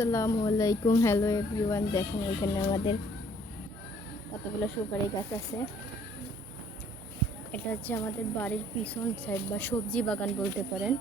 আসসালামু আলাইকুম। Hello everyone, দেখেন এখানে আমাদের কতগুলো সুপারি গাছ আছে। এটা হচ্ছে আমাদের বাড়ির পিছন সাইড বা সবজি বাগান বলতে পারেন।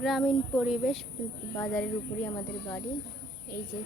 গ্রামীণ পরিবেশ, কিন্তু বাজারের উপরই আমাদের বাড়ি। এই যে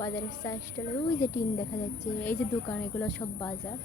বাজারের সাইডটার ওই যে টিন দেখা যাচ্ছে, এই যে দোকান, এগুলো সব বাজার।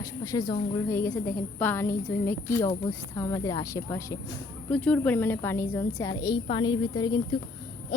আশেপাশে জঙ্গল হয়ে গেছে, দেখেন পানি জমে কি অবস্থা। আমাদের আশেপাশে প্রচুর পরিমাণে পানি জমছে, আর এই পানির ভিতরে কিন্তু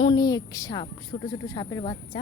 অনেক সাপ, ছোট ছোট সাপের বাচ্চা,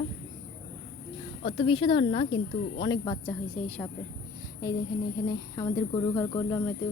অত বিষধর না কিন্তু অনেক বাচ্চা হয়েছে এই সাপের। এই দেখেন এখানে আমাদের গরু ঘর করলো। আমরা তো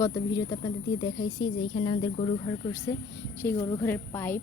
গত ভিডিওতে আপনাদের দিয়ে দেখাইছি যে এইখানে আমাদের গরু ঘর করছে। সেই গরু ঘরের পাইপ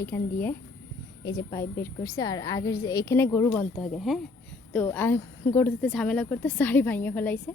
এইখান দিয়ে এই যে পাইপ বের করছে। আর আগের যে এখানে গরু বাঁধতে হবে, হ্যাঁ, তো গরু দিতে ঝামেলা করতে সারি ভাঙিয়ে ফেলাইছে।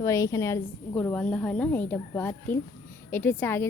এবার এইখানে আর গরু বাঁধা হয় না, এইটা বাতিল। এটা হচ্ছে আগে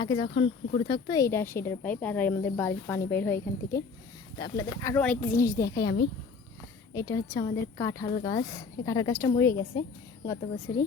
আগে যখন গরু থাকতো এইটা সেটার পাইপ। আর আমাদের বাড়ির পানি বের হয় এখান থেকে। তো আপনাদের আরও অনেক জিনিস দেখাই আমি। এটা হচ্ছে আমাদের কাঁঠাল গাছ। এই কাঁঠাল গাছটা মরে গেছে গত বছরই।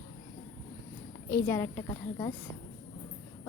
এই যে আর একটা কাঁঠাল গাছ,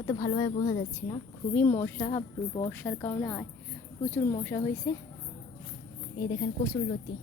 অত ভালোভাবে বোঝা যাচ্ছে না, খুবই মশা, বর্ষার কারণে প্রচুর মশা হয়েছে। এই দেখেন কচুরলতি,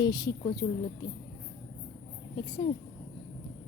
দেশি কচুরলতি দেখছেন?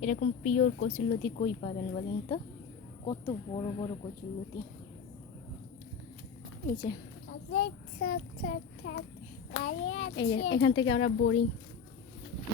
এরকম পিওর কচুরলতি কই পাবেন বলেন তো? কত বড় বড় কচুরলতি। এই যে এখান থেকে আমরা বোরিং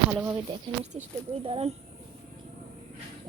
ভালোভাবে দেখানোর চেষ্টা করি, দাঁড়ান।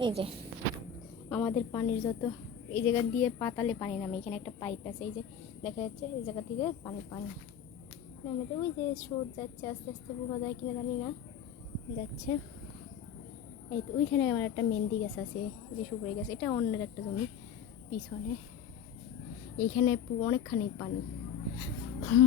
এই যে আমাদের পানির যত এই জায়গা দিয়ে পাতালে পানি নামে, এখানে একটা পাইপ আছে, এই যে দেখা যাচ্ছে এই জায়গা থেকে পানি নামে। ওই যে স্রোত যাচ্ছে, আস্তে আস্তে বোঝা যায় কিনা জানি না, যাচ্ছে। এই তো ওইখানে আমার একটা মেহেন্দি গাছ আছে, যে সুপারি গাছ, এটা অন্যের একটা জমি পিছনে। এইখানে অনেকখানি পানি,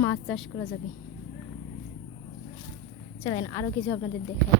মাছ চাষ করা যাবে। চলেন আরও কিছু আপনাদের দেখাই।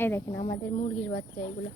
এই দেখেন আমাদের মুরগির বাচ্চা, এগুলো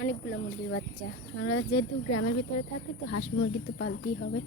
অনেকগুলো মুরগির বাচ্চা। আমরা যেহেতু গ্রামের ভিতরে থাকি, তো হাঁস মুরগি তো পালতেই হবে।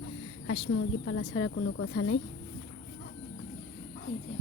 হাঁস মুরগি পালা ছাড়া কোনো কথা নেই। এই যে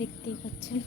দেখতেই পাচ্ছেন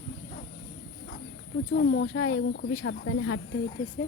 প্রচুর মশা, এবং খুবই সাবধানে হাঁটতে হইতেছে।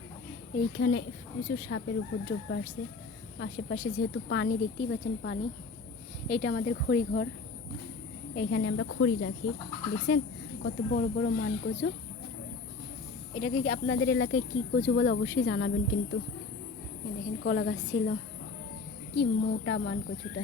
এইখানে প্রচুর সাপের উপদ্রব বাড়ছে আশেপাশে, যেহেতু পানি দেখতেই পাচ্ছেন পানি। এইটা আমাদের খড়ি ঘর, এইখানে আমরা খড়ি রাখি। দেখছেন কত বড় বড় মান কচু। এটাকে আপনাদের এলাকায় কি কচু বলে অবশ্যই জানাবেন। কিন্তু দেখেন কলা গাছ ছিল, কি মোটা মান কচুটা।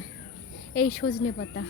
এই সজনে পাতা,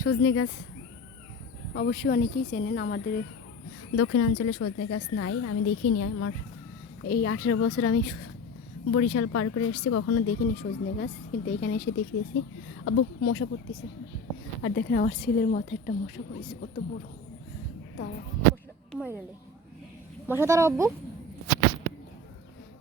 সজনে গাছ অবশ্যই অনেকেই চেনেন। আমাদের দক্ষিণাঞ্চলে সজনে গাছ নাই, আমি দেখিনি। আমার এই 18 বছর আমি বরিশাল পার করে এসেছি, কখনো দেখিনি সজনে গাছ, কিন্তু এখানে এসে দেখেছি। আব্বু মশা পড়তেছে, আর দেখেন আমার ছেলের মাথায় একটা মশা পড়েছে, কত বড়। তারা মরে মশা তারা আব্বু।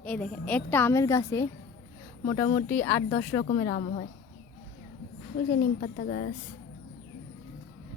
এই দেখেন একটা আমের গাছে মোটামুটি 8-10 রকমের আম হয়। ওই যে নিম পাতা গাছ।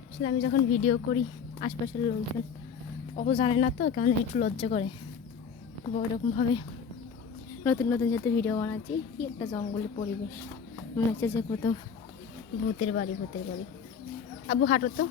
আসলে আমি যখন ভিডিও করি আশপাশের লোকজন অত জানে না, তো কেমন একটু লজ্জা করে। ওইরকমভাবে নতুন নতুন যেহেতু ভিডিও বানাচ্ছি, কি একটা জঙ্গলের পরিবেশ, মনে হচ্ছে যে কোথাও ভূতের বাড়ি। আব্বু হাঁটো তো।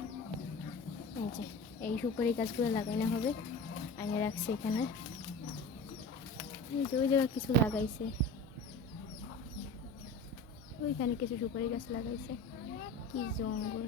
এই যে এই সুপারি গাছগুলো লাগাইনা হবে, আইনে রাখছে এখানে। এই যে ওই জায়গায় কিছু লাগাইছে, ওইখানে কিছু সুপারি গাছ লাগাইছে, কি জঙ্গল।